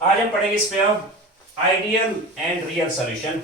आज हम पढ़ेंगे इस पे अब आइडियल एंड रियल सॉल्यूशन।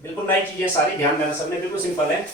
बिल्कुल नई चीजें सारी, ध्यान देना सबने, बिल्कुल सिंपल है।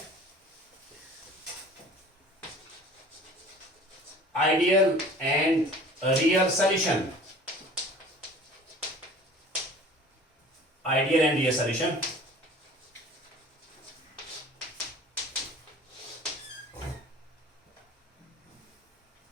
Ideal and real solution, ideal and real solution.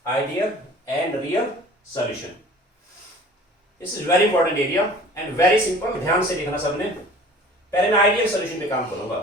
Ideal and real solution, this is very important area and very simple. ध्यान से देखना सबने। पहले मैं आइडियल सॉल्यूशन पे काम करूंगा,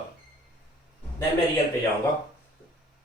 देन मैं रियल पे जाऊंगा।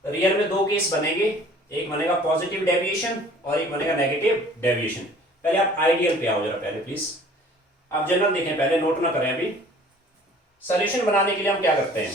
रियल में दो केस बनेंगे, एक बनेगा पॉजिटिव डेविएशन और एक बनेगा नेगेटिव डेविएशन। पहले आप आइडियल पे आओ जरा, पहले प्लीज आप जनरल देखें, पहले नोट ना करें। अभी सॉल्यूशन बनाने के लिए हम क्या करते हैं,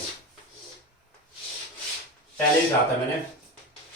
पहले भी कहा था मैंने,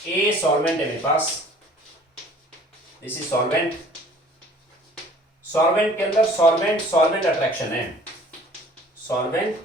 ए सॉल्वेंट है मेरे पास, दिस इज सॉल्वेंट। सॉल्वेंट के अंदर सॉल्वेंट सॉल्वेंट अट्रैक्शन है, सॉल्वेंट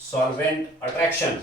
सॉल्वेंट अट्रैक्शन।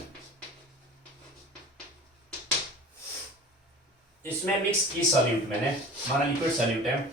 इसमें मिक्स की सॉल्यूट मैंने, हमारा लिक्विड सॉल्यूट है।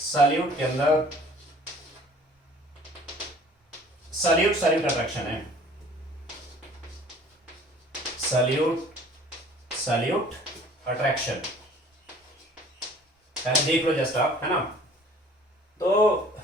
सॉल्यूट के अंदर सॉल्यूट सॉल्यूट अट्रैक्शन है, सॉल्यूट सॉल्यूट अट्रैक्शन। पहले देख लो जस्ट आप, है ना। तो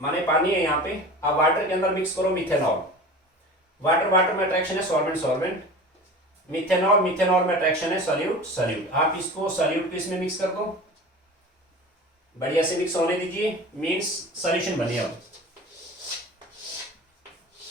माने पानी है यहाँ पे, आप वाटर के अंदर मिक्स करो मिथेनॉल। वाटर वाटर में अट्रैक्शन है सॉल्वेंट सॉल्वेंट, मिथेनॉल मिथेनॉल में अट्रैक्शन है सॉल्यूट सॉल्यूट। आप इसको सॉल्यूट को इसमें मिक्स कर दो, बढ़िया से मिक्स होने दीजिए, मींस सॉल्यूशन बने।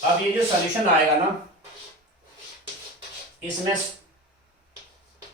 अब ये जो सॉल्यूशन आएगा ना, इसमें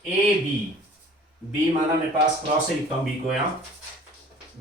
ए बी, बी माना मेरे पास क्रॉस से लिखता हूं बी को, यहां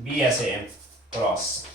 बी ऐसे है क्रॉस,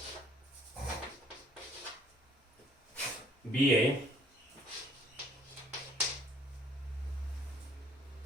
बी ए।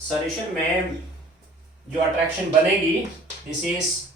सॉल्यूशन में जो अट्रैक्शन बनेगी, this is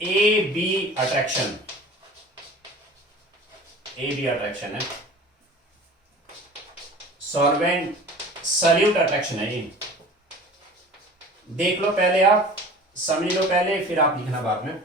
A B attraction, A B attraction है। सॉल्वेंट सॉल्यूट अट्रैक्शन है ये। देख लो पहले, आप समझ लो पहले, फिर आप लिखना बाद में।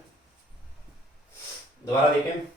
दोबारा देखें,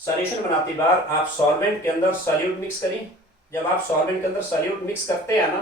सॉल्यूशन बनाते बार आप सॉल्वेंट के अंदर सॉल्यूट मिक्स करें। जब आप सॉल्वेंट के अंदर सॉल्यूट मिक्स करते हैं ना,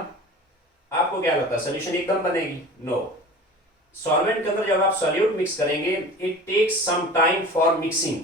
आपको क्या लगता है सॉल्यूशन एकदम बनेगी? नो। सॉल्वेंट के अंदर जब आप सॉल्यूट मिक्स करेंगे, it takes some time for mixing.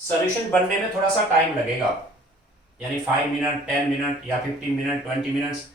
Solution बनने में थोड़ा सा टाइम लगेगा, यानी 5 मिनट 10 मिनट या 15 मिनट 20 मिनट्स।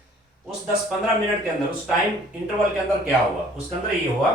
उस 10-15 मिनट के अंदर, उस टाइम इंटरवल के अंदर क्या हुआ, उसके अंदर ये हुआ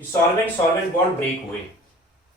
कि सॉल्वेंट सॉल्वेंट बॉन्ड ब्रेक हुए।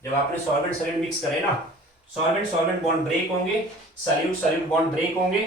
जब आपने सॉल्वेंट सॉल्वेंट मिक्स करे ना, सॉल्वेंट सॉल्वेंट बॉन्ड ब्रेक होंगे, सॉल्यूट सॉल्यूट बॉन्ड ब्रेक होंगे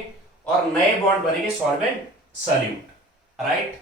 और नए बॉन्ड बनेंगे सॉल्वेंट सॉल्यूट, राइट।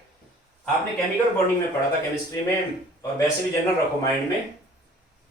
आपने केमिकल बॉन्डिंग में पढ़ा था केमिस्ट्री में, और वैसे भी जनरल रखो माइंड में।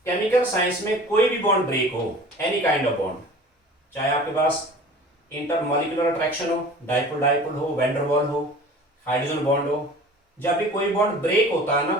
केमिकल साइंस में कोई भी बॉन्ड ब्रेक हो, एनी काइंड ऑफ बॉन्ड, चाहे आपके पास इंटरमॉलिक्यूलर अट्रैक्शन हो, डाइपोल डाइपोल हो, वैंडरवाल हो, हाइड्रोजन बॉन्ड हो, जब भी कोई बॉन्ड ब्रेक होता है ना,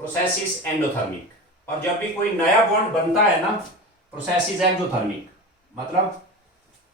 प्रोसेस इज एंडोथर्मिक। और जब भी कोई नया बॉन्ड बनता है ना, प्रोसेस इज एक्सोथर्मिक। मतलब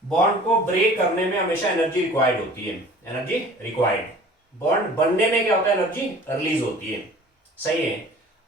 बॉन्ड को ब्रेक करने में हमेशा एनर्जी रिक्वायर्ड होती है, एनर्जी रिक्वायर्ड। बॉन्ड बनने में क्या होता है, एनर्जी रिलीज होती है, सही है।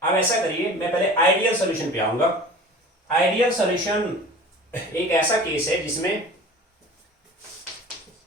अब ऐसा करिए, मैं पहले आइडियल सॉल्यूशन पे आऊंगा। आइडियल सॉल्यूशन एक ऐसा केस है जिसमें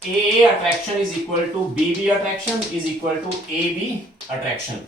A attraction is equal to B B attraction is equal to A B attraction,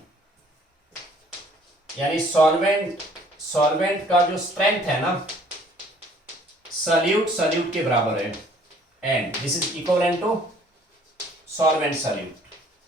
यानी सॉल्वेंट सॉल्वेंट का जो स्ट्रेंथ है ना, सॉल्यूट सॉल्यूट के बराबर है, and this is equivalent to solvent solute.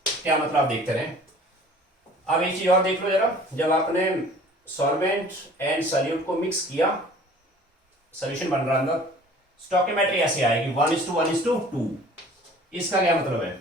क्या मतलब, आप देखते रहे। अब एक चीज और देख लो जरा, जब आपने सॉल्वेंट एंड सॉल्यूट को मिक्स किया, सॉल्यूशन बन रहा अंदर, स्टोइकियोमेट्री ऐसे आएगी 1:1:2। इसका क्या मतलब है?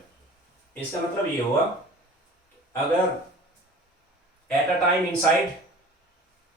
इसका मतलब ये हुआ, अगर एट अ टाइम इनसाइड,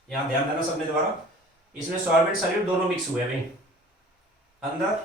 यहां ध्यान देना सबने दोबारा, इसमें सॉल्वेंट सॉल्यूट दोनों मिक्स हुए भाई अंदर,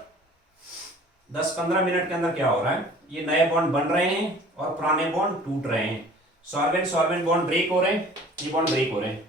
10-15 मिनट के अंदर क्या हो रहा है, ये नए बॉन्ड बन रहे हैं और पुराने बॉन्ड टूट रहे हैं। सॉल्वेंट सॉल्वेंट बॉन्ड ब्रेक हो रहे हैं, ये बॉन्ड ब्रेक हो रहे हैं,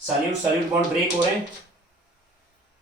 सॉल्यूट सॉल्यूट बॉन्ड ब्रेक हो रहे हैं,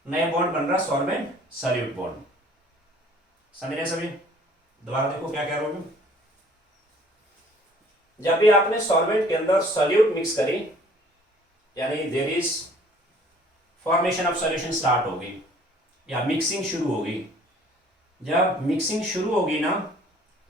नए बॉन्ड बन रहा सॉल्वेंट सॉल्यूट बॉन्ड। समझ रहे सभी? दोबारा देखो क्या कह रहा हूं मैं। जब भी आपने सॉल्वेंट के अंदर सॉल्यूट मिक्स करी, यानी there is formation of solution start होगी या मिक्सिंग शुरू होगी। जब मिक्सिंग शुरू होगी ना,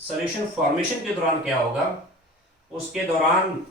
सॉल्यूशन फॉर्मेशन के दौरान क्या होगा, उसके दौरान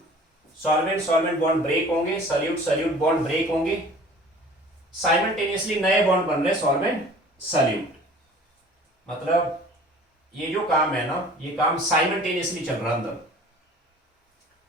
सॉल्वेंट सॉल्वेंट बॉन्ड ब्रेक होंगे, सॉल्यूट सॉल्यूट बॉन्ड ब्रेक होंगे, साइमल्टेनियसली नए बॉन्ड बन रहे सॉल्वेंट सॉल्यूट। मतलब ये जो काम है ना, ये काम साइमल्टेनियसली चल रहा है। अंदर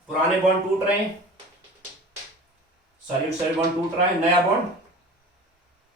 पुराने बॉन्ड टूट रहे हैं, सॉल्यूट सॉल्यूट बॉन्ड टूट रहा है, नया बॉन्ड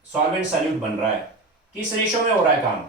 सॉल्वेंट सॉल्यूट बन रहा है। किस रेशो में हो रहा है काम,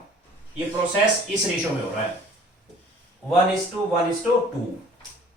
ये प्रोसेस इस रेशो में हो रहा है 1:1:2।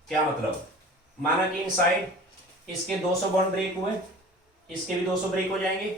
क्या मतलब, माना कि इनसाइड इसके 200 बॉन्ड ब्रेक हुए, इसके भी 200 ब्रेक हो जाएंगे,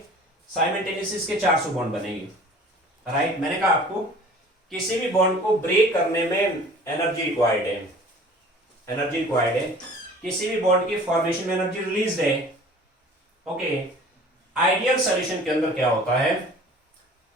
साइमल्टेनियसली इसके 400 बॉन्ड बनेंगे। राइट, मैंने कहा आपको किसी भी बॉन्ड को ब्रेक करने में एनर्जी रिक्वायर्ड है, एनर्जी रिक्वायर्ड है। किसी भी बॉन्ड की फॉर्मेशन में एनर्जी रिलीज है। ओके, आइडियल सॉल्यूशन के अंदर क्या होता है,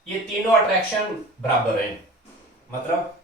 ये तीनों अट्रैक्शन बराबर है। मतलब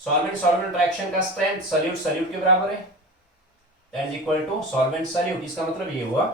सॉल्वेंट सॉल्वेंट अट्रैक्शन का स्ट्रेंथ सॉल्यूट सॉल्यूट के बराबर है, that is equal to solvent solute. इसका मतलब ये हुआ,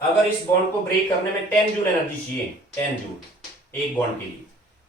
अगर इस बॉन्ड को ब्रेक करने में 10 जूल एनर्जी चाहिए, 10 जूल एक बॉन्ड के लिए,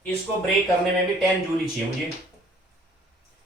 इसको ब्रेक करने में भी 10 जूल ही चाहिए मुझे।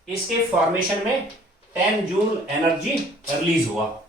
इसके फॉर्मेशन में 10 जूल एनर्जी रिलीज हुआ।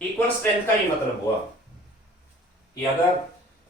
इक्वल स्ट्रेंथ का ये मतलब हुआ कि अगर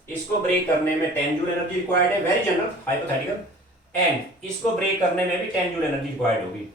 इसको ब्रेक करने में 10 जूल एनर्जी रिक्वायर्ड है, वेरी जनरल हाइपोथेटिकल, एंड इसको ब्रेक करने में भी 10 जूल एनर्जी रिक्वायर्ड होगी,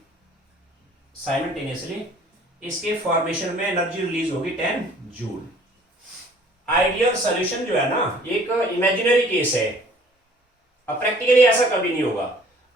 साइमल्टेनियसली इसके फॉर्मेशन में एनर्जी रिलीज होगी 10 जूल। आइडियल सॉल्यूशन जो है ना, एक इमेजिनरी केस है। अब प्रैक्टिकली ऐसा कभी नहीं होगा।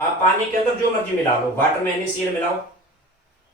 आप पानी के अंदर जो मर्जी मिला लो, वाटर में NaCl मिलाओ,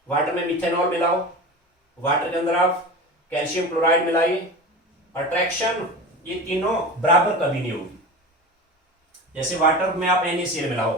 वाटर में मिथेनॉल मिलाओ, वाटर के अंदर आप कैल्शियम क्लोराइड मिलाइए, अट्रैक्शन ये तीनों बराबर कभी नहीं होगी। जैसे वाटर में आप NaCl मिलाओ,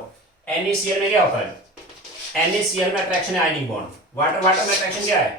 NaCl में क्या होता है, NaCl में अट्रैक्शन है आयनिक बॉन्ड, वाटर वाटर में अट्रैक्शन क्या है,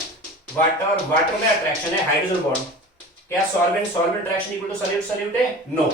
वाटर वाटर में अट्रैक्शन है हाइड्रोजन बॉन्ड। क्या solvent solvent attraction equal to solute solute है, नो।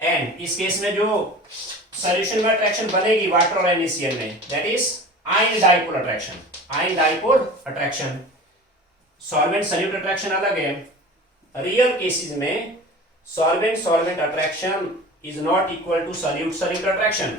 एंड इस केस में जो सॉल्यूशन में अट्रैक्शन बनेगी वाटर और NaCl में, that is ion dipole attraction, ion dipole attraction. Solvent solute attraction अलग है। रियल केसेस में solvent solvent attraction is not equal to solute solute attraction,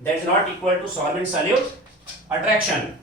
that is not equal to solvent solute attraction.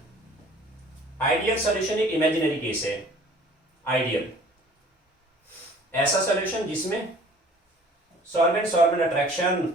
Ideal solution एक imaginary case है। Ideal ऐसा solution जिसमें solvent solvent attraction,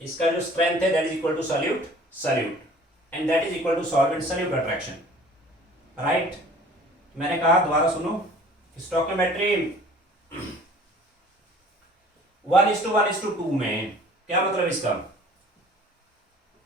इसका जो strength है that is equal to solute solute, and that is equal to solvent solute attraction. Right, मैंने कहा दोबारा सुनो, स्टोइकियोमेट्री 1:1:2 में क्या मतलब इसका,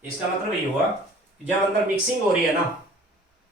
इसका मतलब ये हुआ कि जब अंदर मिक्सिंग हो रही है ना,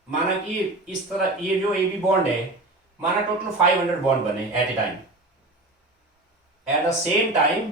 माना कि इस तरह ये जो AB बॉन्ड है, माना टोटल 500 बॉन्ड बने at a time, at the same time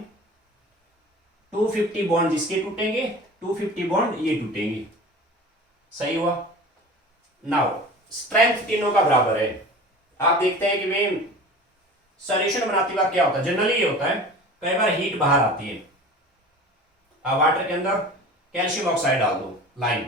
250 bond इसके टूटेंगे, 250 बॉन्ड ये टूटेंगे। सही हुआ। नाउ स्ट्रेंथ तीनों का बराबर है। आप देखते हैं कि भाई सॉल्यूशन बनाती बार क्या होता है, जनरली ये होता है, कई बार हीट बाहर आती है। आप वाटर के अंदर कैल्शियम ऑक्साइड डाल दो, लाइम,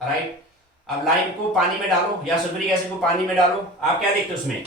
राइट। अब लाइम को पानी में डालो या सल्फ्यूरिक एसिड को पानी में डालो, आप क्या देखते हो उसमें,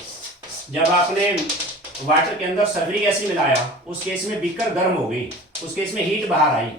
जब आपने वाटर के अंदर सल्फ्यूरिक एसिड मिलाया, उस केस में बीकर गर्म हो गई, उस केस में हीट बाहर आई,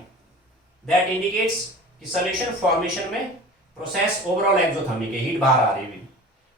दैट इंडिकेट्स कि सॉल्यूशन फॉर्मेशन में प्रोसेस ओवरऑल एक्सोथर्मिक है, हीट बाहर आ रही है।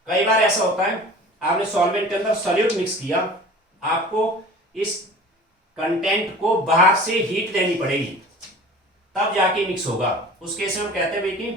कई बार ऐसा होता है, आपने सॉल्वेंट के अंदर सॉल्यूट मिक्स किया, आपको इस कंटेंट को बाहर से हीट देनी पड़ेगी, तब जाके मिक्स होगा। उस केस में हम कहते हैं भाई कि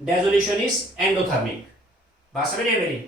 डेसोल्यूशन इज एंडोथर्मिक। बात समझ रहे मेरी।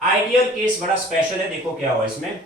आइडियल केस बड़ा स्पेशल है। देखो क्या हुआ इसमें,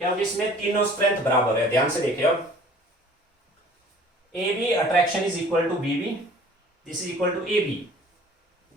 क्या इसमें तीनों स्ट्रेंथ बराबर है। ध्यान से देखिए, अब AB attraction is equal to BB, this is equal to AB।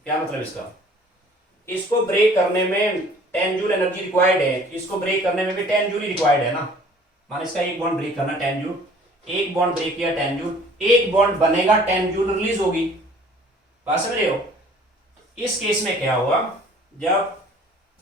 क्या मतलब इसका, इसको ब्रेक करने में 10 जूल एनर्जी रिक्वायर्ड है, इसको ब्रेक करने में भी 10 जूल ही रिक्वायर्ड है ना। मान इसका एक बॉन्ड ब्रेक करना 10 जूल, एक बॉन्ड ब्रेक किया 10 जूल, एक बॉन्ड बनेगा 10 जूल रिलीज होगी। बात समझ रहे हो। इस केस में क्या हुआ, जब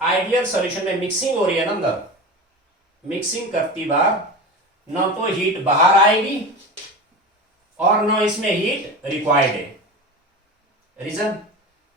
आइडियल सॉल्यूशन में मिक्सिंग हो रही है ना, अंदर मिक्सिंग करती बार न तो हीट बाहर आएगी और न इसमें हीट रिक्वायर्ड है। रीजन,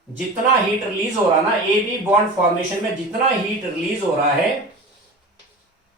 जितना हीट रिलीज हो रहा ना ए बी बॉन्ड फॉर्मेशन में, जितना हीट रिलीज हो रहा है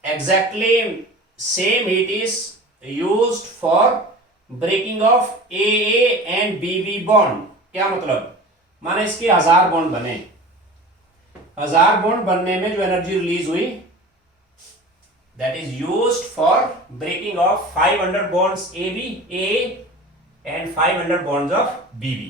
exactly same heat is used for breaking of A and B B bond. क्या मतलब, माने इसके 1000 बॉन्ड बने, 1000 बॉन्ड बनने में जो एनर्जी रिलीज हुई that is used for breaking of 500 bonds AA and 500 bonds of BB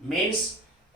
means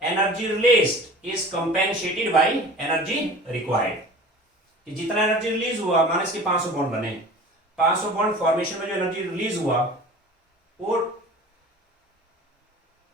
energy released is compensated by energy required। कि जितना एनर्जी रिलीज हुआ माने इसके 500 बॉन्ड बने, 500 बॉन्ड फॉर्मेशन में जो एनर्जी रिलीज हुआ वो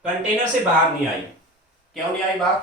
कंटेनर से बाहर नहीं आई। क्यों नहीं आई बाहर?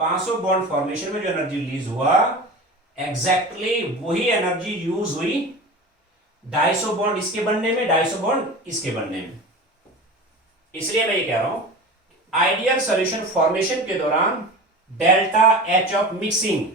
500 बॉन्ड फॉर्मेशन में जो एनर्जी रिलीज हुआ एग्जैक्टली वही एनर्जी यूज हुई 250 बॉन्ड इसके बनने में, 250 बॉन्ड इसके बनने में। इसलिए मैं ये कह रहा हूं आइडियल सॉल्यूशन फॉर्मेशन के दौरान डेल्टा एच ऑफ मिक्सिंग,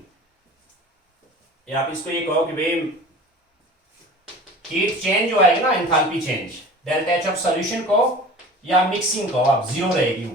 या आप इसको ये कहो कि भाई हीट चेंज जो आएगी ना enthalpy change, delta H of solution को या मिक्सिंग को आप जीरो रहेगी।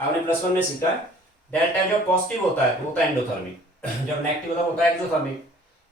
आपने +1 में सीखा है डेल्टा जो पॉजिटिव होता है तो होता है एंडोथर्मिक, जब नेगेटिव होता है एक्सोथर्मिक।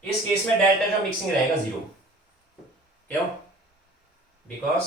इस केस में डेल्टा जो मिक्सिंग रहेगा जीरो। क्यों? बिकॉज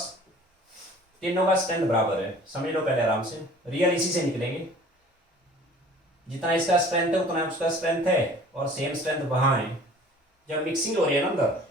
तीनों का स्ट्रेंथ बराबर है। समझ लो पहले आराम से, रियल इसी से निकलेंगे। जितना इसका स्ट्रेंथ है उतना उसका स्ट्रेंथ है और सेम स्ट्रेंथ वहां है। जब मिक्सिंग हो रही है ना अंदर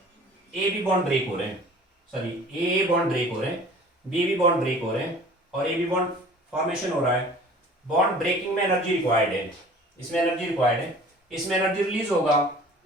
ए बी बॉन्ड ब्रेक हो रहे हैं, सॉरी ए बॉन्ड ब्रेक हो रहे हैं, बी बी बॉन्ड ब्रेक हो रहे हैं और ए बी बॉन्ड फॉर्मेशन हो रहा है। बॉन्ड ब्रेकिंग में एनर्जी रिक्वायर्ड है, इसमें एनर्जी रिक्वायर्ड है, इसमें एनर्जी रिलीज होगा।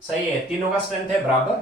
सही है, तीनों का स्ट्रेंथ है बराबर।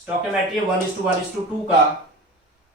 स्टोइकियोमेट्री 1:1:2 का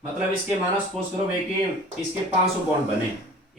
मतलब इसके माना सपोज करो भाई कि इसके 500 बॉन्ड बने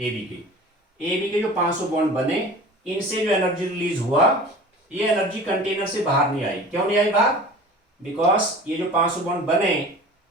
ए बी के जो 500 बॉन्ड बने इनसे जो एनर्जी रिलीज हुआ ये एनर्जी कंटेनर से बाहर नहीं आई। क्यों नहीं आई बाहर? बिकॉज ये जो 500 बॉन्ड बने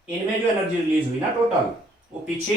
इनमें जो एनर्जी रिलीज हुई ना टोटल वो पीछे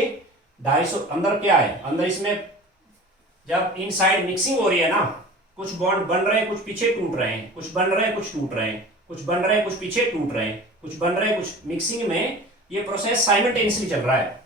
250 अंदर क्या है, अंदर इसमें जब इनसाइड मिक्सिंग हो रही है ना कुछ बॉन्ड बन रहे हैं कुछ पीछे टूट रहे हैं, कुछ बन रहे हैं कुछ टूट रहे हैं, कुछ बन रहे हैं कुछ पीछे टूट रहे हैं, कुछ बन रहे हैं कुछ, मिक्सिंग में ये प्रोसेस साइमल्टेनियसली चल रहा है।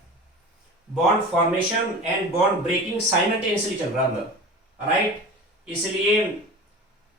Bond formation and bond breaking simultaneously चल रहा है अंदर, राइट। इसलिए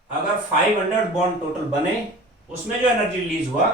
अगर 500 बॉन्ड टोटल बने उसमें जो एनर्जी रिलीज हुआ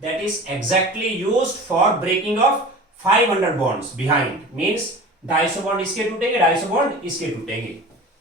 that is exactly used for breaking of 500 bonds behind, means 250 bond इसके टूटेंगे, 250 बॉन्ड इसके टूटेंगे।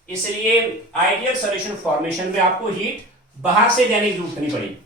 इसलिए आइडियल सॉल्यूशन फॉर्मेशन में आपको हीट बाहर से जाने की जरूरत नहीं पड़ी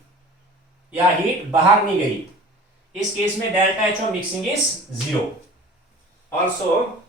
या हीट बाहर नहीं गई। इस केस में delta H of mixing is zero. Also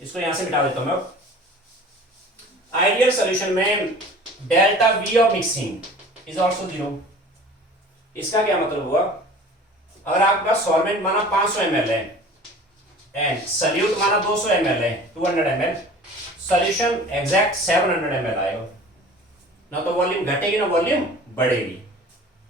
इसको यहां से मिटा देता हूं मैं। आइडियल सॉल्यूशन में delta V of mixing is also zero. इसका क्या मतलब हुआ, अगर आपका सॉल्वेंट माना 500 ml है एंड सल्यूट माना 200 ml है, 200 ml, सॉल्यूशन एग्जैक्ट 700 ml आएगा। ना तो वॉल्यूम घटेगी ना वॉल्यूम बढ़ेगी।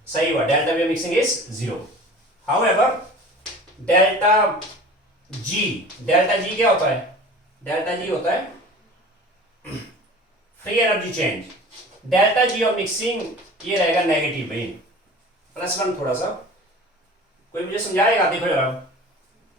सही हुआ, delta we mixing is zero. However delta G क्या होता है? डेल्टा जी होता है free energy change. Delta G of mixing ये रहेगा नेगेटिव में, +1 थोड़ा सा। कोई मुझे समझाएगा? देखो जरा,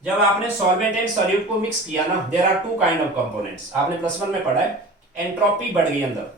जब आपने सॉल्वेंट एंड सॉल्यूट को मिक्स किया ना there are 2 kind of components. आपने +1 में पढ़ा है एंट्रोपी बढ़ गई अंदर,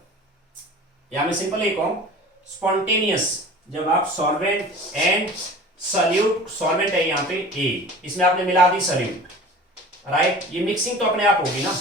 या मैं सिंपल एक कहूं स्पॉन्टेनियस। जब आप सॉल्वेंट एंड सॉल्यूट, सॉल्वेंट है यहाँ पे ए, इसमें आपने मिला दी सॉल्यूट, राइट, ये मिक्सिंग तो अपने आप होगी ना,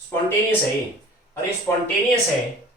स्पॉन्टेनियस है ये। और ये स्पॉन्टेनियस है,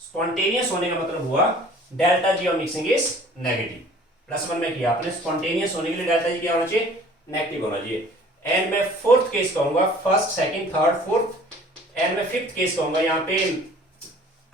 स्पॉन्टेनियस होने का मतलब हुआ delta G of mixing is negative. +1 में किया आपने, स्पॉन्टेनियस होने के लिए डेल्टा जी क्या होना चाहिए? नेगेटिव होना चाहिए। एंड मैं फोर्थ केस कहूंगा, first second third fourth, and मैं फिफ्थ केस कहूंगा यहाँ पे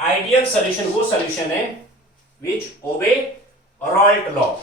आइडियल सॉल्यूशन वो सॉल्यूशन है विच ओबे रॉल्ट लॉ।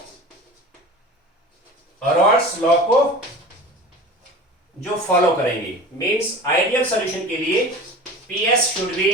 रॉल्ट्स लॉ को जो फॉलो करेंगे, मींस आइडियल सॉल्यूशन के लिए PS should be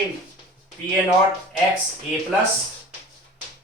PA0 x A plus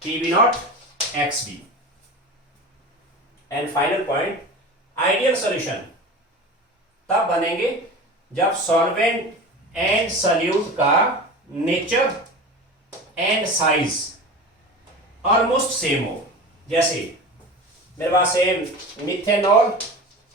PB0 x B। And final point, ideal solution तब बनेंगे जब सॉल्वेंट एंड सॉल्यूट का nature and size almost same हो। जैसे मेरे पास है मिथेनॉल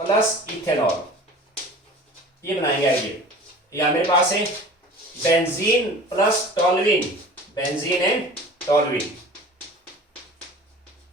प्लस इथेनॉल, ये बनाएंगे आइडियल। या मेरे पास है benzene plus toluene, benzene and toluene,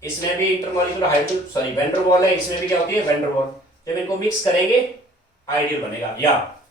इसमें भी इंटरमॉलिक्यूलर हाइड्रोजन वैन डेर वाल है, इसमें भी क्या होती है वैन डेर वाल। जब इनको मिक्स करेंगे आइडियल बनेगा। या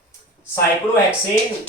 साइक्लोहेक्सेन,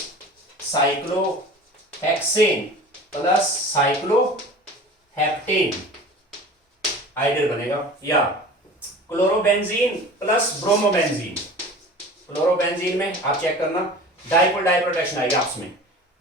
साइक्लोहेक्सेन प्लस साइक्लोहेप्टेन आइडियल बनेगा। या क्लोरोबेंजीन प्लस ब्रोमोबेंजीन, क्लोरोबेंजीन में आप चेक करना डाइपोल डाइपोल अट्रैक्शन आएगी आपस में,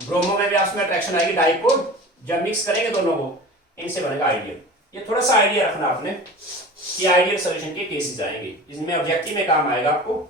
ब्रोमो में भी आपस में अट्रैक्शन आएगी डाइपोल। जब मिक्स करेंगे दोनों को, इनसे बनेगा आइडियल। ये थोड़ा सा आइडिया रखना आपने कि आइडियल सॉल्यूशन के केसेस आएंगे, इसमें ऑब्जेक्टिव में काम आएगा आपको।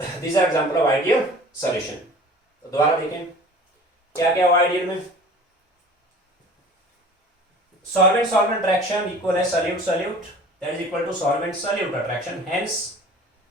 This are example of ideal solution. तो दोबारा देखें क्या क्या हुआ आइडियल में। सॉल्वेंट सॉल्वेंट अट्रैक्शन इक्वल है solute solute, that is equal to solvent solute attraction, hence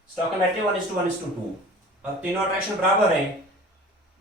stoichiometric 1:1:2। अब तीनों अट्रैक्शन बराबर हैं।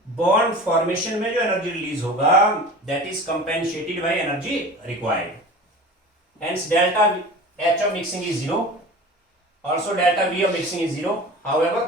बॉन्ड फॉर्मेशन में जो एनर्जी रिलीज होगा that is compensated by energy required, hence delta H of mixing is 0, also delta V of mixing is 0, however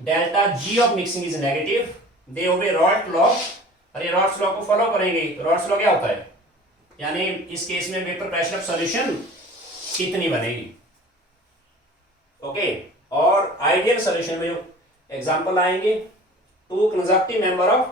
delta G of mixing is negative, they obey Raoult law। अरे Rawls law को follow करेंगे। Rawls law क्या होता है, यानी इस case में vapour pressure of solution कितनी बनेगी। ओके, और आइडियल सॉल्यूशन में जो एग्जांपल आएंगे, two conjunctive member of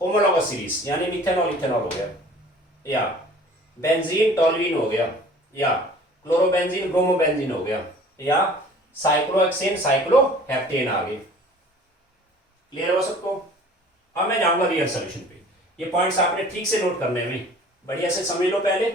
homologous series, यानी मिथेनॉल इथेनॉल हो गया, या बेंजीन टोल्यूइन हो गया, या क्लोरोबेंजीन ब्रोमोबेंजीन हो गया, या साइक्लोहेक्सेन साइक्लोहेप्टेन आ गए। क्लियर हो सबको। अब मैं जाऊंगा रियल सॉल्यूशन पे। ये पॉइंट्स आपने ठीक से नोट करने में, बढ़िया से समझ लो पहले,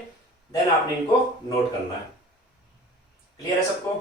देन आपने इनको नोट करना है। क्लियर है सबको।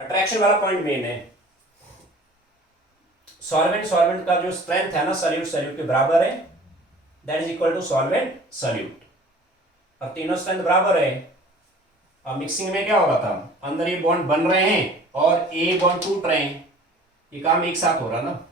अट्रैक्शन वाला पॉइंट मेन है। सॉल्वेंट सॉल्वेंट का जो स्ट्रेंथ है ना सॉल्यूट सॉल्यूट के बराबर है, that is equal to solvent solute. अब तीनों स्ट्रेंथ बराबर है। अब मिक्सिंग में क्या होगा था, अंदर ये बॉन्ड बन रहे हैं और ए बॉन्ड टूट रहे हैं, ये काम एक साथ हो रहा ना।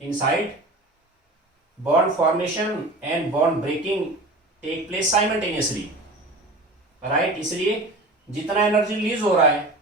Inside bond formation and bond breaking take place simultaneously, right. इसलिए जितना एनर्जी रिलीज हो रहा है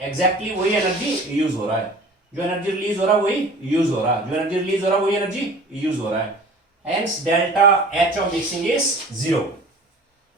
एग्जैक्टली वही एनर्जी यूज हो रहा है, जो एनर्जी रिलीज हो रहा है वही यूज हो रहा है, जो एनर्जी रिलीज हो रहा है वही एनर्जी यूज हो रहा है। Hence delta H of mixing is 0,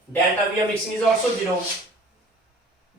delta V of mixing is also 0,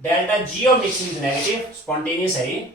delta G of mixing is negative, spontaneous है ये,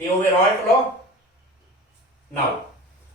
they obey Raoult law। Now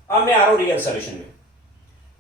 अब मैं आ रहा हूं रियल सॉल्यूशन में।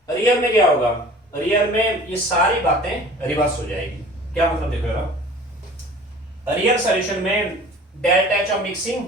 रियल में क्या होगा, रियल में ये सारी बातें रिवर्स हो जाएगी। क्या मतलब देखो जरा, रियल सॉल्यूशन में delta H of mixing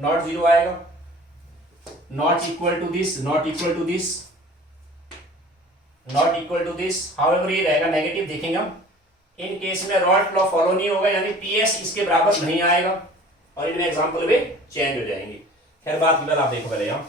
not 0 आएगा, not equal to this, not equal to this, not equal to this, however ये रहेगा नेगेटिव, देखेंगे हम। इन केस में रॉल्ट लॉ फॉलो नहीं होगा, यानी पीएस इसके बराबर नहीं आएगा, और इनमें एग्जांपल भी चेंज हो जाएंगे। खैर बात की बात आप देखो पहले यहां,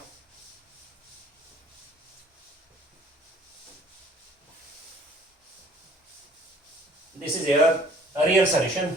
this is your real solution.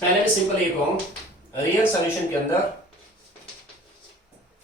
पहले भी सिंपल ये कहूं, रियल सॉल्यूशन के अंदर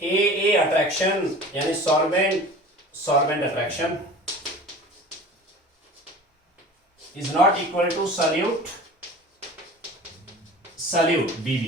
ए अट्रैक्शन यानी solvent solvent attraction is not equal to solute solute BB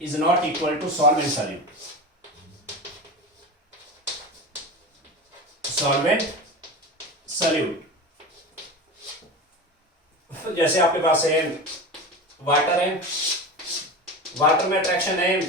is not equal to solvent solute जैसे आपके पास है वाटर है, वाटर में अट्रैक्शन है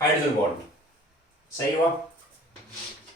हाइड्रोजन बॉन्ड, सही हुआ।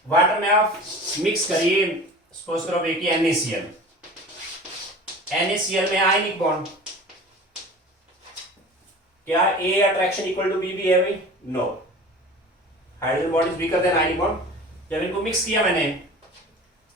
वाटर में आप मिक्स करिए, सपोज करो कि NaCl, NaCl में आयनिक बॉन्ड, क्या A attraction equal to BB है भाई? No, hydrogen bond is weaker than ionic bond. जब इनको मिक्स किया मैंने,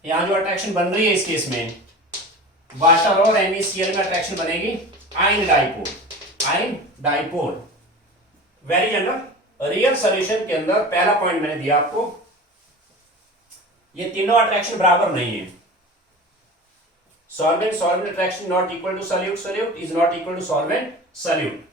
यहां जो अट्रैक्शन बन रही है इस केस में वाटर और NaCl में अट्रैक्शन बनेगी ion dipole, ion dipole. Very general. Real solution के अंदर पहला पॉइंट मैंने दिया आपको, ये तीनों अट्रैक्शन बराबर नहीं है। Solvent solvent attraction not equal to solute solute is not equal to solvent solute.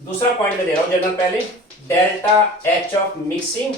दूसरा पॉइंट में दे रहा हूं जनरल, पहले डेल्टा एच ऑफ मिक्सिंग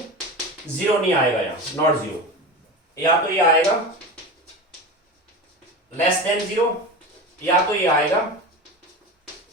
0 नहीं आएगा, यहां नॉट 0, या तो ये आएगा लेस देन 0 या तो ये आएगा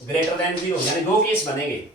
ग्रेटर देन जीरो, यानी दो केस बनेंगे।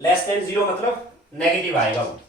लेस देन जीरो मतलब नेगेटिव आएगा, वो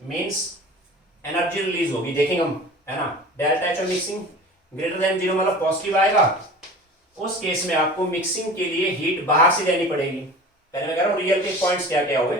मीन्स एनर्जी रिलीज होगी, देखेंगे हम, है ना। Delta H of mixing greater than zero मतलब पॉजिटिव आएगा। उस केस में आपको मिक्सिंग के लिए हीट बाहर से लेनी पड़ेगी। पहले मैं कह रहा हूँ रियल के पॉइंट्स क्या क्या हुए।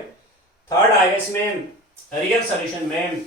थर्ड आएगा इसमें रियल सोल्यूशन में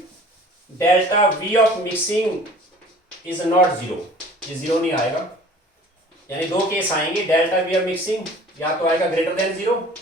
delta V of mixing is not zero, ये जीरो नहीं आएगा। यानी दो केस आएंगे, डेल्टा वी ऑफ मिक्सिंग या तो आएगा ग्रेटर देन जीरो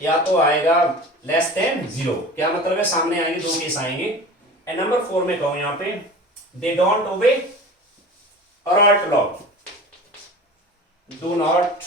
या तो आएगा लेस देन जीरो। क्या मतलब है, सामने आएंगे, दो केस आएंगे। एंड नंबर 4 में कहूं यहां पे दे डोंट ओबे अराल्ट law, do not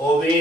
obey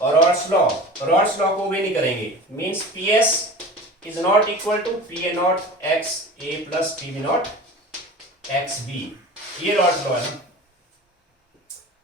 अराल्ट्स law. अराल्ट्स law को ओबे नहीं करेंगे, means PS is not equal to P A naught X A plus P B naught X B. ये अराल्ट्स लॉ है ना।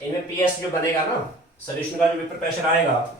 इनमें पीएस जो बनेगा ना, सोल्यूशन का जो वेपर प्रेशर आएगा,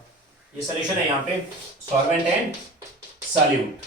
ये सोल्यूशन है यहाँ पे सॉल्वेंट एंड सॉल्यूट।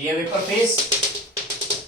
ये वेपर फेस,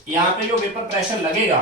यहाँ पे जो वेपर प्रेशर लगेगा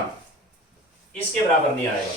इसके बराबर नहीं आएगा,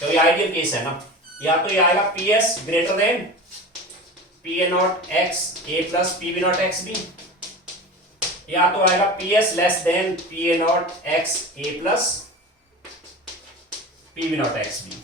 तो ये आइडियल केस है ना। या तो ये आएगा P S greater than P A naught X A plus P B naught X B, या तो आएगा P S less than P A naught X A plus P B naught X B.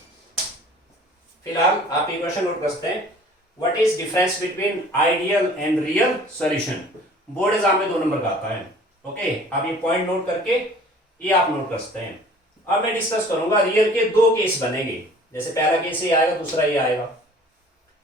फिलहाल आप ये क्वेश्चन नोट कर सकते हैं, what is difference between ideal and real solution. Board exam में 2 नंबर का आता है। ओके, आप ये पॉइंट नोट करके ये आप नोट कर सकते हैं। अब मैं डिस्कस करूंगा रियल के 2 केस बनेंगे, जैसे पहला केस ये आएगा, दूसरा ये आएगा।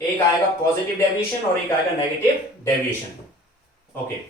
एक आएगा पॉजिटिव डेविएशन और एक आएगा नेगेटिव डेविएशन। ओके,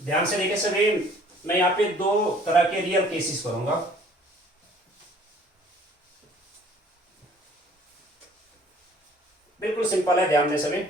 ध्यान से देखिए सभी, मैं यहाँ पे 2 तरह के रियल केसेस करूंगा। बिल्कुल सिंपल है, ध्यान दें सभी।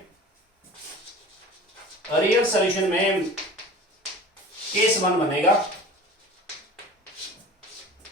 रियल सॉल्यूशन में केस 1 बनेगा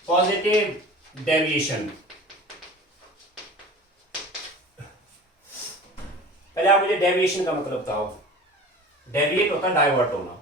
पॉजिटिव डेविएशन। पहले आप मुझे डेविएशन का मतलब बताओ। डेविएट होता है डाइवर्ट होना।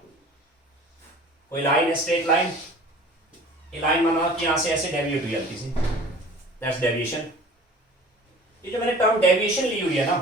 कोई लाइन है, स्ट्रेट लाइन, ये लाइन माना कि यहां से ऐसे डेविएट हुई हल्की सी, दैट्स डेविएशन। ये जो मैंने टर्म डेविएशन ली हुई है ना,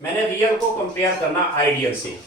मैंने रियल को कंपेयर करना आइडियल से।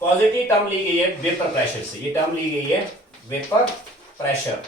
पॉजिटिव टर्म ली गई है वेपर प्रेशर से, ये टर्म ली गई है वेपर प्रेशर।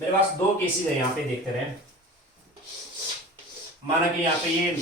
मेरे पास 2 केसेस है, यहां पे देखते रहे। माना कि यहां पे ये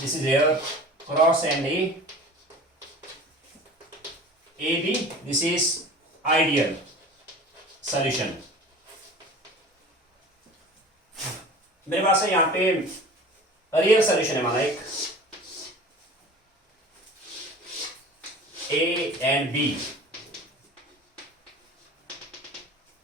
this is air cross and AB, this is ideal solution। मेरे पास है यहाँ पे रियल सॉल्यूशन है, माना एक A एंड B,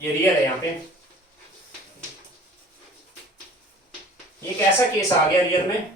ये रियल है। यहाँ पे एक ऐसा केस आ गया रियल में,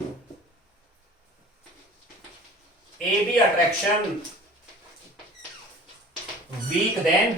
AB attraction weak than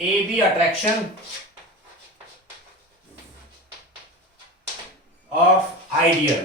AB attraction of ideal।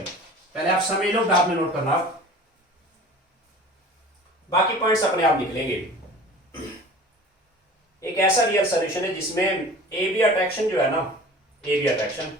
पहले आप समझ लो, बाद में नोट करना, बाकी पॉइंट्स अपने आप निकलेंगे। एक ऐसा रियल सॉल्यूशन है जिसमें AB अट्रैक्शन जो है ना, AB अट्रैक्शन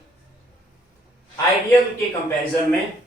आइडियल के कंपैरिजन में,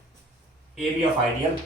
AB ऑफ आइडियल,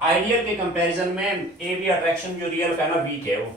आइडियल के कंपैरिजन में AB अट्रैक्शन जो रियल का ना वीक है, वो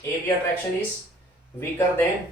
AB attraction is weaker than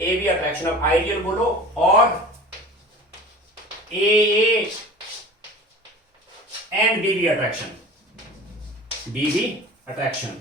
AB attraction of ideal बोलो, और AA and BB attraction, BB attraction.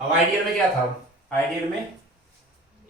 अब आइडियल में क्या था, आइडियल में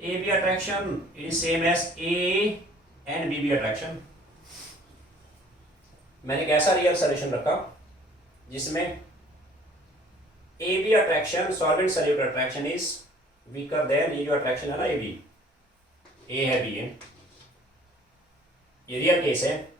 AB attraction is same as AA and B B attraction. मैंने कैसा रियल सोल्यूशन रखा जिसमें A B attraction solvent solute attraction is weaker then, ये जो अट्रैक्शन है ना ए बी, ए है बी है, ये रियल केस है।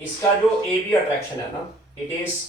इसका जो ए बी अट्रैक्शन है ना it is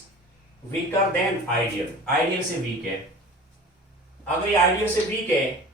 weaker then ideal, ideal से वीक है। अगर ये आइडियल से वीक है,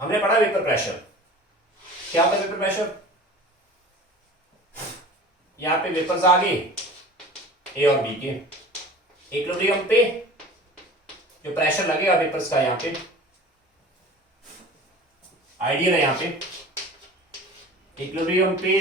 हमने पढ़ा वेपर प्रेशर, क्या होता है वेपर प्रेशर, यहां पे वेपर्स आ गए ए और बी के, इक्विलिब्रियम पे जो प्रेशर लगेगा वेपर्स का, यहां पे आइडियल है, यहां पे इक्विलिब्रियम पे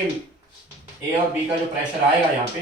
ए और बी का जो प्रेशर आएगा यहां पे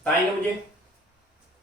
बताएंगे मुझे।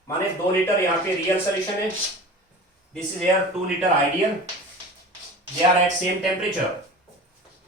माने 2 लीटर यहां पे रियल सोल्यूशन है, this is air 2 litre ideal, they are at same temperature,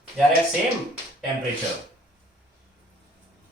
they are at same temperature.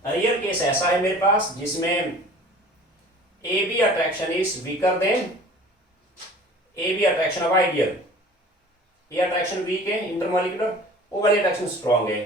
Real case ऐसा है मेरे पास जिसमें A B attraction is weaker than A B attraction of ideal, ये attraction weak है intermolecular, वो वाली attraction strong है।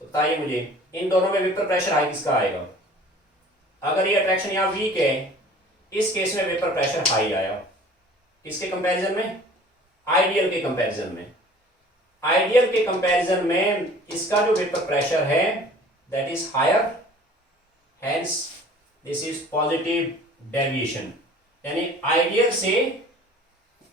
तो बताइए मुझे इन दोनों में वेपर प्रेशर हाई किसका आएगा। अगर ये अट्रैक्शन यहाँ वीक है, इस केस में वेपर प्रेशर हाई आया, किसके कंपैरिजन में, आइडियल के कंपैरिजन में। आइडियल के कंपैरिजन में इसका जो वेपर प्रेशर है that is higher, hence this is positive deviation, यानी आइडियल से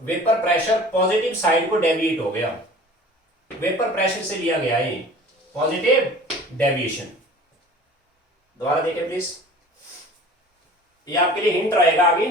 वेपर प्रेशर पॉजिटिव साइड को डेविएट हो गया, वेपर प्रेशर से लिया गया है पॉजिटिव डेविएशन। दोबारा देखें प्लीज, ये आपके लिए हिंट रहेगा आगे,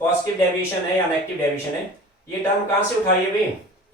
पॉजिटिव डेविएशन है या नेगेटिव डेविएशन है। ये टर्म कहां से उठाइए भाई,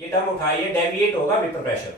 ये टर्म उठाइए, डेविएट होगा वेपर प्रेशर,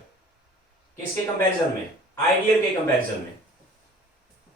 किसके कंपैरिजन में, आइडियल के कंपैरिजन में।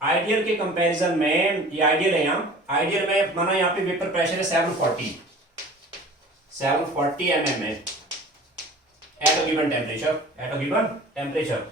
आइडियल के कंपैरिजन में ये आइडियल है, यहां आइडियल में माना यहां पे वेपर प्रेशर है 740 mm है at a given temperature, at a given temperature,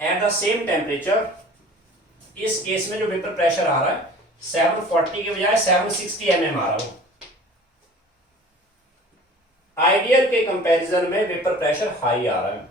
at the same temperature, इस केस में जो वेपर प्रेशर आ रहा है 740 के बजाय 760 mm आ रहा हो। आइडियल के कंपैरिजन में वेपर प्रेशर हाई आ रहा है,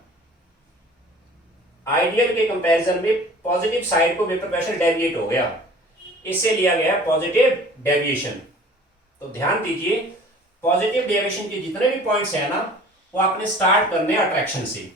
आइडियल के कंपैरिजन में पॉजिटिव साइड को वेपर प्रेशर डेविएट हो गया, इससे लिया गया पॉजिटिव डेविएशन। तो ध्यान दीजिए पॉजिटिव डेविएशन के जितने भी पॉइंट्स हैं ना वो आपने स्टार्ट करने अट्रैक्शन से।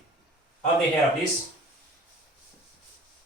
अब देखें आप प्लीज,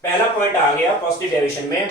पहला पॉइंट आ गया पॉजिटिव डेविएशन में,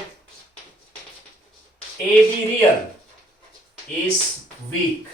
A B real is weak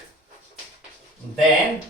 then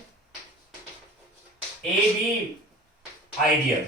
A B ideal.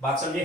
बात समझे,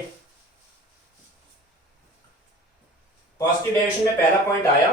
पॉजिटिव डेविएशन में पहला पॉइंट आया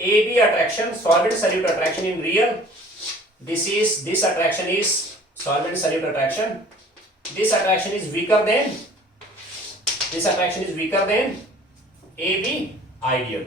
A B attraction solvent solute attraction in real, this attraction is solvent solute attraction, this attraction is weaker than AB ideal।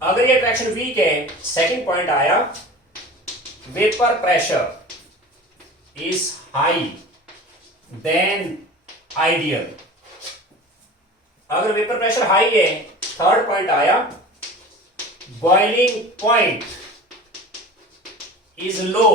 अगर ये attraction weak है, second point आया vapour pressure is high than ideal. अगर vapour pressure high है, third point आया boiling point is low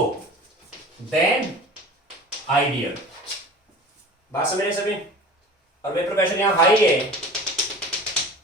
than ideal। बात समझ रहे सभी। और वेपर प्रेशर यहां हाई है,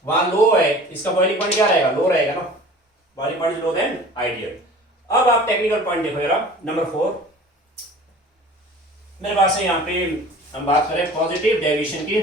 वहां लो है, इसका बॉइलिंग पॉइंट क्या रहेगा, लो रहेगा ना, boiling point is low than ideal. अब आप टेक्निकल पॉइंट देखो जरा, नंबर 4 मेरे पास है, यहां पे हम बात करें पॉजिटिव डेविएशन की।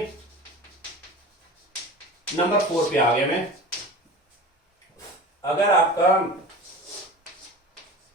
नंबर 4 पे आ गया मैं। अगर आपका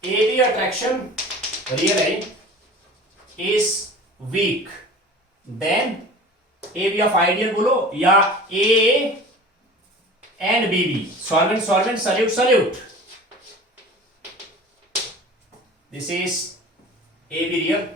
ए बी अट्रैक्शन रियल है is weak then A B of ideal बोलो, या A and B B solvent solvent solute solute, this is A B real.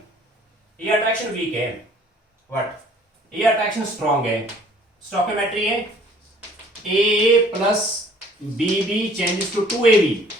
ये अट्रैक्शन वीक है, व्हाट, ये अट्रैक्शन स्ट्रॉन्ग है, स्टोइकियोमेट्री है A plus B B changes to 2ab।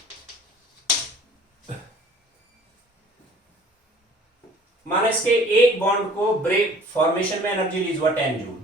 माना इसके एक बॉन्ड को ब्रेक फॉर्मेशन में एनर्जी रिलीज हुआ 10 जूल,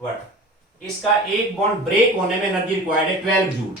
व्हाट, इसका एक बॉन्ड ब्रेक होने में एनर्जी रिक्वायर्ड है 12 जूल।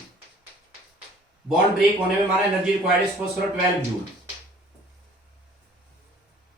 बॉन्ड ब्रेक होने में माना एनर्जी रिक्वायर्ड है सपोज करो 12 जूल,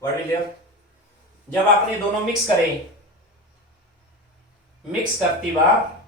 व्हाट विल हियर जब आपने दोनों मिक्स करे, मिक्स करती बार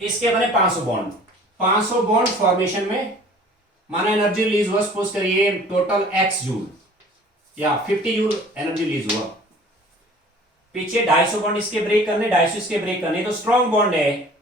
इसके बने 500 बॉन्ड। 500 बॉन्ड फॉर्मेशन में माना एनर्जी रिलीज हुआ, सपोज करिए टोटल x जूल या 50 जूल एनर्जी रिलीज हुआ। पीछे 250 बॉन्ड इसके ब्रेक करने, 250 इसके ब्रेक करने, तो स्ट्रॉन्ग बॉन्ड है,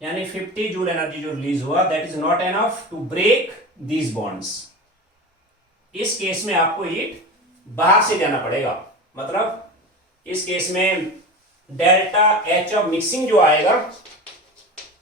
यानी 50 जूल एनर्जी जो रिलीज हुआ, that is not enough to break these bonds. इस केस में आपको हीट बाहर से देना पड़ेगा। मतलब इस केस में डेल्टा एच ऑफ मिक्सिंग जो आएगा,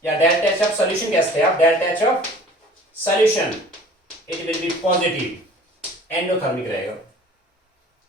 या डेल्टा एच ऑफ सोल्यूशन कहते हैं आप, delta H of solution it will be positive, endothermic रहेगा।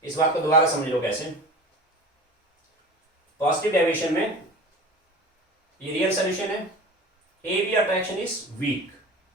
इस बात को दोबारा समझ लो कैसे। पॉजिटिव डेविएशन में ये रियल सोल्यूशन है, A B attraction is weak,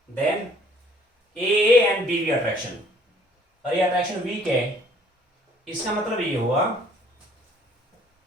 then A and B B attraction, और ये अट्रैक्शन वीक है, इसका मतलब ये हुआ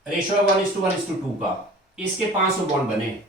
रेशियो 1:1:2 का, इसके 500 बॉन्ड बने,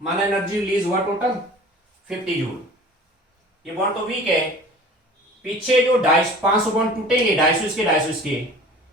माना एनर्जी रिलीज हुआ टोटल 50 जूल, ये बॉन्ड तो वीक है, पीछे जो 500 बॉन्ड टूटेंगे, 250 इसके 250 इसके,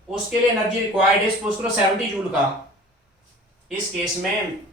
उसके लिए एनर्जी रिक्वायर्ड है सपोज करो 70 जूल का। इस केस में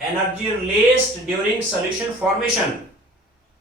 energy released during solution formation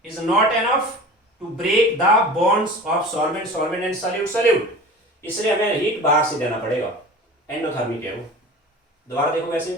is not enough to break the bonds of solvent solvent and solute solute, इसलिए हमें हीट बाहर से देना पड़ेगा, एंडोथर्मिक है वो। दोबारा देखो कैसे,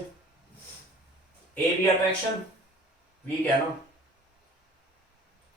ए बी अट्रैक्शन वीक है ना,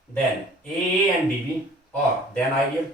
than A and B B, और देन आइडियल,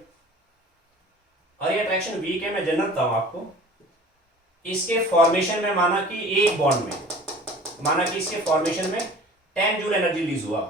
और ये अट्रैक्शन वीक है, मैं जनरल बताऊं आपको। इसके फॉर्मेशन में माना कि एक बॉन्ड में, माना कि इसके फॉर्मेशन में 10 जूल एनर्जी रिलीज हुआ,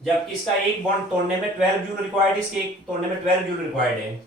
जबकि इसका एक बॉन्ड तोड़ने में 12 जूल रिक्वायर्ड, इसके एक तोड़ने में 12 जूल रिक्वायर्ड है।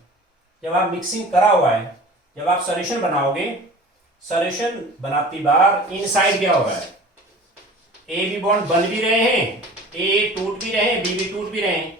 जब आप मिक्सिंग करा हुआ है, जब आप सॉल्यूशन बनाओगे, सॉल्यूशन बनाती बार इनसाइड क्या हो रहा है, ए बी बॉन्ड बन भी रहे हैं, ए टूट भी रहे हैं, बी भी टूट भी रहे हैं,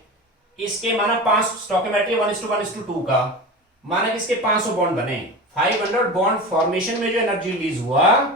इसके माना 5 स्टोइकियोमेट्री 1:1:2 का, माना कि इसके 500 बॉन्ड बने, 500 बॉन्ड फॉर्मेशन में जो एनर्जी रिलीज हुआ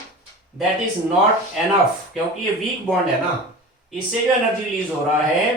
दैट इज नॉट एनफ, क्योंकि ये वीक बॉन्ड है ना, इससे जो एनर्जी रिलीज हो रहा है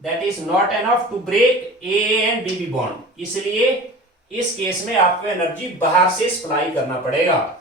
that is not enough to break A and B B bond, इसलिए इस केस में आपको एनर्जी बाहर से सप्लाई करना पड़ेगा,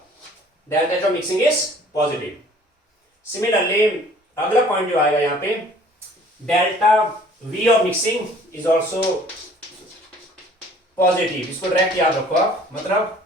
delta H of mixing is positive. Similarly अगला पॉइंट जो आएगा यहाँ पे, delta V of mixing is also positive, इसको डायरेक्ट याद रखो आप। मतलब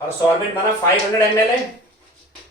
और सॉल्वेंट माना 500 ml है,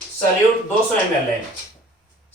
सॉल्यूट 200 ml है,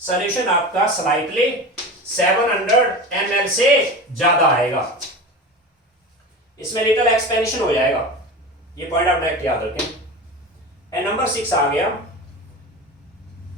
सॉल्यूशन आपका स्लाइटली 700 ml से ज्यादा आएगा, इसमें लिटिल एक्सपेंशन हो जाएगा, ये पॉइंट आप डायरेक्ट याद रखें। एंड नंबर 6 आ गया,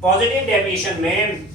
पॉजिटिव डेविएशन में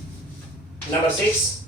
number 6,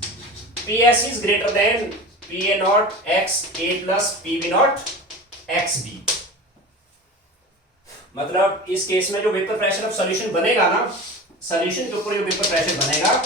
PS is greater then PA not XA plus PB not XB। मतलब इस केस में जो वेपर प्रेशर ऑफ सॉल्यूशन बनेगा ना, सॉल्यूशन के ऊपर जो वेपर प्रेशर बनेगा,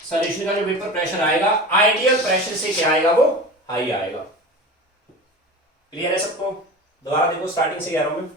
सॉल्यूशन का जो वेपर प्रेशर आएगा आइडियल प्रेशर से क्या आएगा, वो हाई आएगा। क्लियर है सबको? दोबारा देखो, स्टार्टिंग से कह रहा हूं मैं,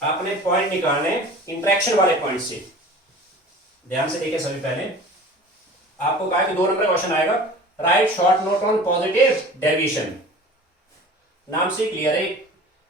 आपने पॉइंट निकालने इंटरेक्शन वाले पॉइंट से, ध्यान से देखिए सभी। पहले आपको कहा कि 2 नंबर क्वेश्चन आएगा, right short note on positive deviation, नाम से क्लियर है।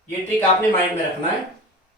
ये ट्रिक आपने माइंड में रखना है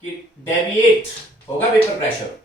कि डेविएट होगा वेपर प्रेशर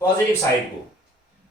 पॉजिटिव साइड को,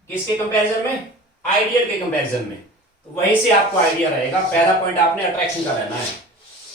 किसके कंपैरिजन में, आइडियल के कंपैरिजन में, तो वहीं से आपको आइडिया रहेगा। पहला पॉइंट आपने अट्रैक्शन का लेना है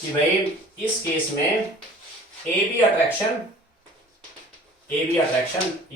कि भाई इस केस में ए बी अट्रैक्शन, ये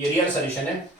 रियल सोल्यूशन है,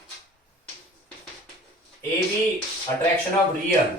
A B attraction of real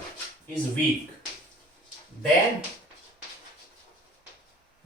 is weak,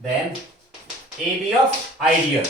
then A B of ideal,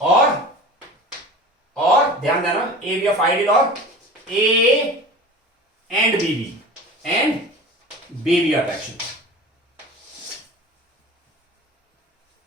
और ध्यान देना ए बी ऑफ आइडियल और A and B B attraction.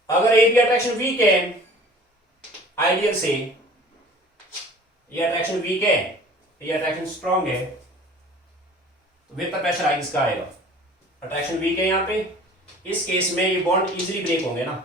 अगर ए बी अट्रैक्शन वीक है ideal से, ये अट्रैक्शन वीक है, ये अट्रैक्शन स्ट्रांग है, तो वेपर प्रेशर आएगा, इसका आएगा। अट्रैक्शन वीक है यहाँ पे, इस केस में ये बॉन्ड इजीली ब्रेक होंगे ना,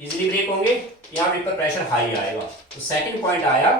इजीली ब्रेक होंगे, यहाँ वेपर प्रेशर हाई आएगा। तो सेकंड पॉइंट आया,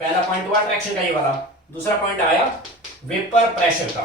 पहला पॉइंट हुआ अट्रैक्शन का ये वाला, दूसरा पॉइंट आया वेपर प्रेशर का,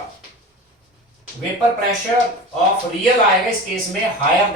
वेपर प्रेशर ऑफ रियल आएगा इस केस में high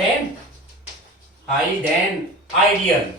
than ideal.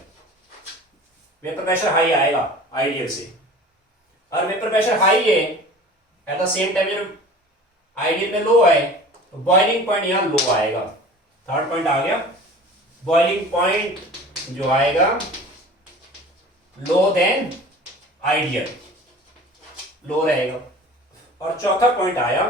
Vapour pressure high आएगा आइडियल से, और वेपर प्रेशर हाई है at the same time ideal में लो है, तो बॉइलिंग पॉइंट यहां लो आएगा। थर्ड पॉइंट आ गया, बॉइलिंग पॉइंट जो आएगा लो देन आइडियल, लो रहेगा। और चौथा पॉइंट आया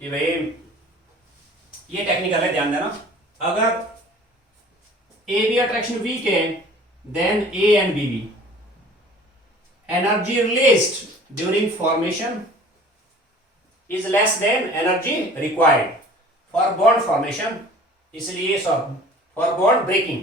कि भाई ये टेक्निकल है, ध्यान देना, अगर ए बी अट्रैक्शन वीक है than A and B B energy released during formation is less than energy required for bond formation, इसलिए फॉर बॉन्ड ब्रेकिंग।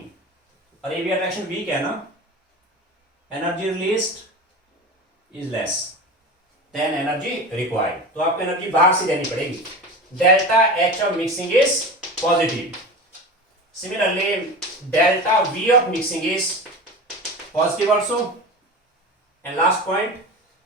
और ए बी अट्रैक्शन वीक है ना, energy released is less than energy required, तो आपको energy बाहर से देनी पड़ेगी। Delta H of mixing is positive, similarly delta V of mixing is positive also. And last point,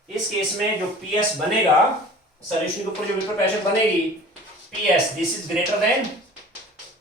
इस केस में जो पीएस बनेगा सॉल्यूशन के ऊपर जो वेपर प्रेशर बनेगी, PS this is greater than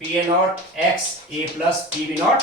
P A naught X A plus P B naught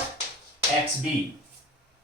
X B.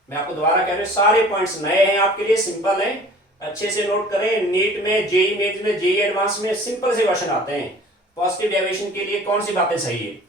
मैं आपको दोबारा कह रहा हूं, सारे पॉइंट्स नए हैं आपके लिए, सिंपल हैं, अच्छे से नोट करें। नीट में, जेई मेंस में, जेई एडवांस में सिंपल से क्वेश्चन आते हैं। पॉजिटिव डेविएशन के लिए कौन सी बातें सही है,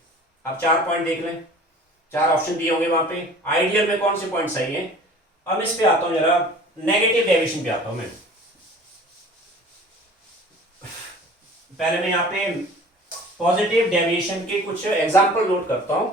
आप 4 पॉइंट देख लें, 4 ऑप्शन दिए होंगे वहां पे। आइडियल में कौन से पॉइंट सही है। अब इस पे आता हूं, जरा नेगेटिव डेविएशन पे आता हूं मैं। पहले मैं यहाँ पे पॉजिटिव डेविएशन के कुछ एग्जांपल नोट करता हूं।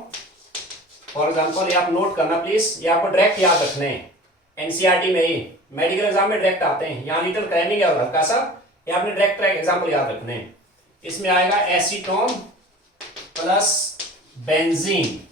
फॉर एग्जांपल ये आप नोट करना प्लीज, ये आपको डायरेक्ट याद रखने हैं, एनसीईआरटी में ही मेडिकल एग्जाम में डायरेक्ट आते हैं। यहाँ लिटिल क्रैमिंग है हल्का सा, ये आपने डायरेक्ट एग्जांपल याद रखने हैं। इसमें आएगा acetone plus benzene,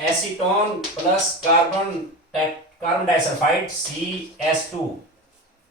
acetone plus carbon disulphide CH2,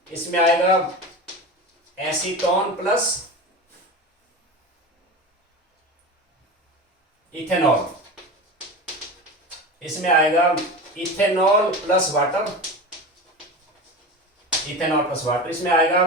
इसमें आएगा एसीटोन प्लस इथेनॉल, इसमें आएगा ethanol plus water, ethanol plus water, इसमें आएगा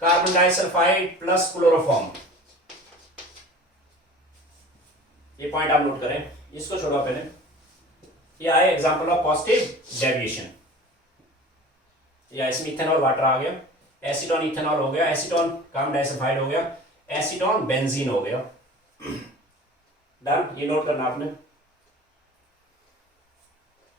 कार्बन डाइसल्फाइड प्लस क्लोरोफॉर्म। ये पॉइंट आप नोट करें, इसको छोड़ो पहले। ये आए एग्जांपल ऑफ पॉजिटिव डेविएशन, या इसमें इथेनॉल वाटर आ गया, एसीटोन इथेनॉल हो गया, एसीटोन कार्बन डाइसल्फाइड हो गया, एसीटोन बेंजीन हो गया। डन, ये नोट करना आपने।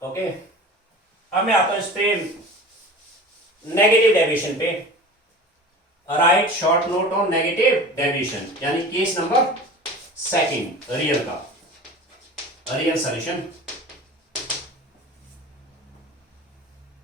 ओके, अब मैं आता हूं इस पे नेगेटिव डेविएशन पे। Right short note on negative deviation, यानी केस नंबर सेकंड, रियल का, रियल सॉल्यूशन।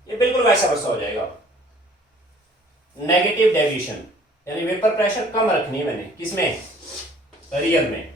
ये बिल्कुल वैसा वैसा हो जाएगा। नेगेटिव डेविएशन यानी वेपर प्रेशर कम रखनी है मैंने, किसमें, रियल में।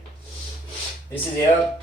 This is your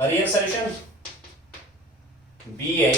real solution. BA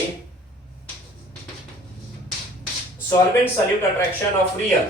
solvent solute attraction of real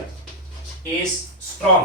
is strong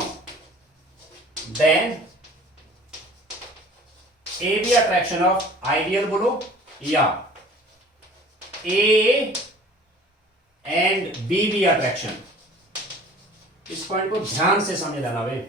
than AB attraction of ideal बोलो, या AA and BB attraction। इस पॉइंट को ध्यान से समझ लेना भाई।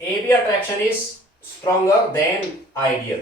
AB attraction is stronger than ideal,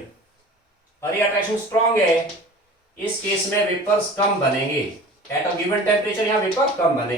और ये अट्रैक्शन स्ट्रॉन्ग है, इस केस में वेपर्स कम बनेंगे एट अ गिवन टेम्परेचर, यहां वेपर कम बने।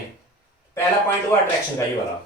पहला पॉइंट हुआ अट्रैक्शन का, ये वाला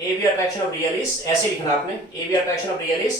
A B attraction of real is, ऐसे लिखना आपने, A B attraction of real is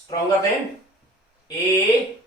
stronger than A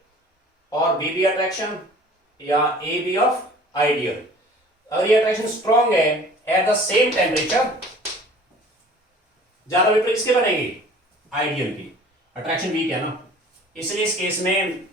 और बी बी अट्रैक्शन या ए बी ऑफ आइडियल। अगर ये अट्रैक्शन स्ट्रॉन्ग है एट द सेम टेम्परेचर, ज्यादा वेपर किसके बनेगी, आइडियल की। अट्रैक्शन वीक है ना, इसलिए इस केस में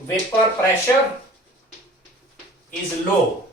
vapour pressure is low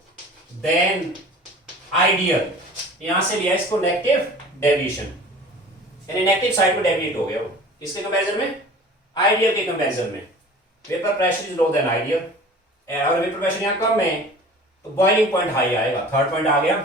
than ideal. यहां से लिया इसको नेगेटिव डेविएशन, यानी नेगेटिव साइड पे डेविएट हो गया वो, किसके कंपैरिजन में, आइडियल के कंपैरिजन में। Vapour pressure is low than ideal, और वेपर प्रेशर यहां कम है तो बॉइलिंग पॉइंट हाई आएगा। थर्ड पॉइंट आ गया,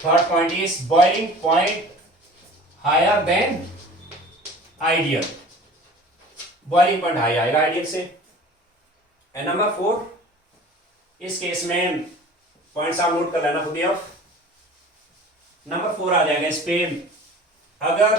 third point is boiling point higher than ideal, boiling point high आएगा आइडियल से। एंड नंबर 4, इस केस में पॉइंट्स आप नोट कर लेना खुद ही ऑफ। नंबर 4 आ जाएगा इस पे, अगर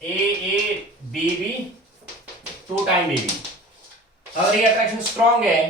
A B B 2 time A B, अगर ये अट्रैक्शन स्ट्रॉन्ग है,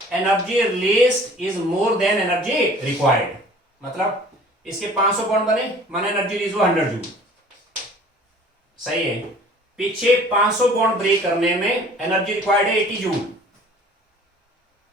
energy released is more than energy required, मतलब इसके 500 बॉन्ड बने, माने एनर्जी रिलीज हुआ 100 जूल, सही है। पीछे 500 बॉन्ड ब्रेक करने में एनर्जी रिक्वायर्ड है 80 joule,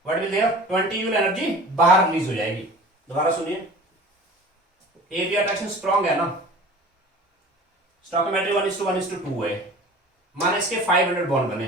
what will there 20 joule energy बाहर रिलीज हो जाएगी। दोबारा सुनिए, ए बी अट्रैक्शन स्ट्रॉन्ग है ना, स्टोइकोमेट्री 1:1:2 है, माने इसके 500 बॉन्ड बने,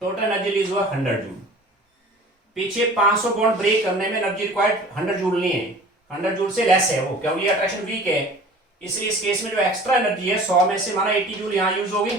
टोटल एनर्जी रिलीज हुआ 100 जूल। पीछे 500 बॉन्ड ब्रेक करने में एनर्जी रिक्वायर्ड 100 जूल नहीं है, 100 जूल से लेस है वो, क्योंकि अट्रैक्शन वीक है, इसलिए इस केस में जो एक्स्ट्रा एनर्जी है 100 में से माना 80 जूल यहां यूज होगी,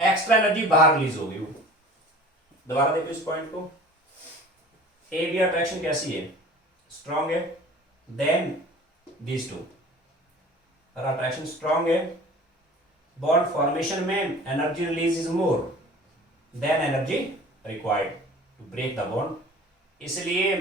एक्स्ट्रा एनर्जी बाहर रिलीज होगी। दोबारा देखो इस पॉइंट को, ए बी अट्रैक्शन कैसी है, स्ट्रॉन्ग है, देन दीज टू, और अट्रैक्शन स्ट्रॉन्ग है, बॉन्ड फॉर्मेशन में energy release is more than energy required to break the bond, इसलिए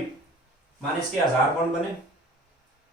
माने इसके 1000 बॉन्ड बने,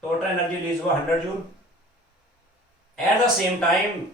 टोटल एनर्जी रिलीज हुआ 100 joule. Eight the same time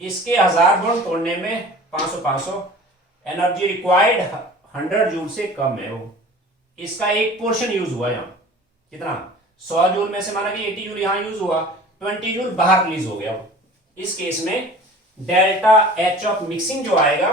इसके 1000 बॉन्ड तोड़ने में 500 एनर्जी रिक्वायर्ड 100 जूल से कम है वो, इसका एक पोर्शन यूज हुआ यहाँ, कितना 100 जूल में से माना कि 80 जूल यहां यूज हुआ, 20 जूल बाहर रिलीज हो गया। इस केस में डेल्टा एच ऑफ मिक्सिंग जो आएगा,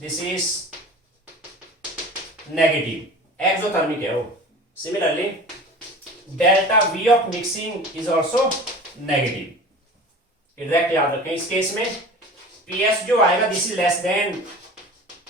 दिस इज नेगेटिव, एक्सोथर्मिक है वो। Similarly delta V of mixing is also negative, direct याद रखें। इस केस में पीएस जो आएगा, this is less than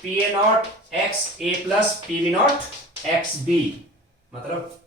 P A naught X A plus P B naught X B, मतलब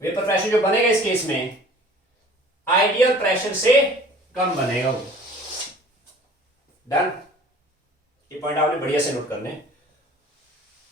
वेपर प्रेशर जो बनेगा इस केस में आइडियल प्रेशर से कम बनेगा वो। डन, ये पॉइंट आपने बढ़िया से नोट करने।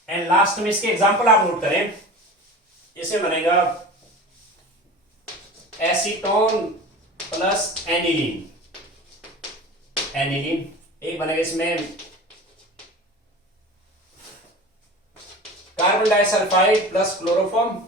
एंड लास्ट में इसके एग्जांपल आप नोट करें, इसमें बनेगा एसीटोन प्लस एनिलीन, एनिलीन एक बनेगा, इसमें carbon disulphide plus chloroform,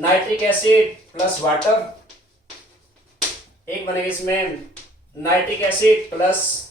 nitric acid plus water, एक बनेगा इसमें nitric acid plus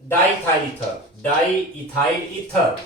diethyl ether, diethyl ether,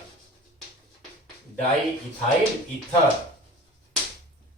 diethyl ether.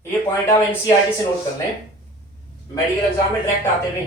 ये पॉइंट आप एनसीईआरटी से नोट कर लें, मेडिकल एग्जाम में डायरेक्ट आते हुए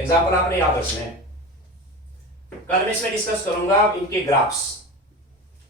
एग्जाम्पल आपने याद रखना है। कल मैं इसमें डिस्कस करूंगा इनके ग्राफ्स,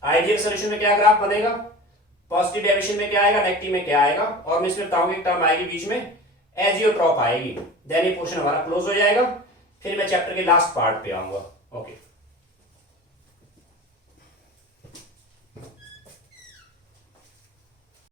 आइडियल सोल्यूशन में क्या ग्राफ बनेगा, पॉजिटिव डेविएशन में क्या आएगा, नेगेटिव में क्या आएगा, और मैं इसमें बताऊंगा एक टर्म आएगी बीच में एजियोट्रॉप आएगी, देन ये पोर्शन हमारा क्लोज हो जाएगा। फिर मैं चैप्टर के लास्ट पार्ट पे आऊंगा। ओके।